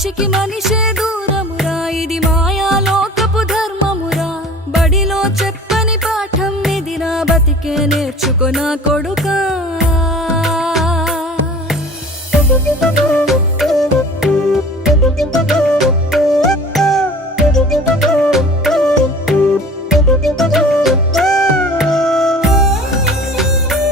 మనిషికి మనిషే దూరమురా, ఇది మాయాలోకపు ధర్మమురా. బడిలో చెప్పని పాఠం ఇదిరా, బతికే నేర్చుకో నా కొడుకా.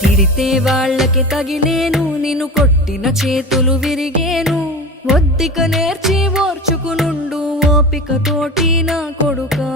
తిడితే వాళ్ళకి తగిలేను, నిన్ను కొట్టిన చేతులు విరిగేను. ఒద్దిక నేర్చి ఓర్చుకునుండు ఓపికతోటి నా కొడుకా.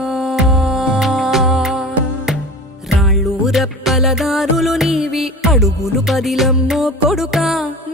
రాళ్ళు రప్పల దారులు నీవి, అడుగులు పదిలమ్మో కొడుకా.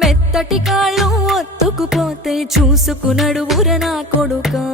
మెత్తటి కాళ్ళు ఒత్తుకుపోతే చూసుకునడువుర నా కొడుకా.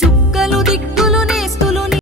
చుక్కలు దిక్కు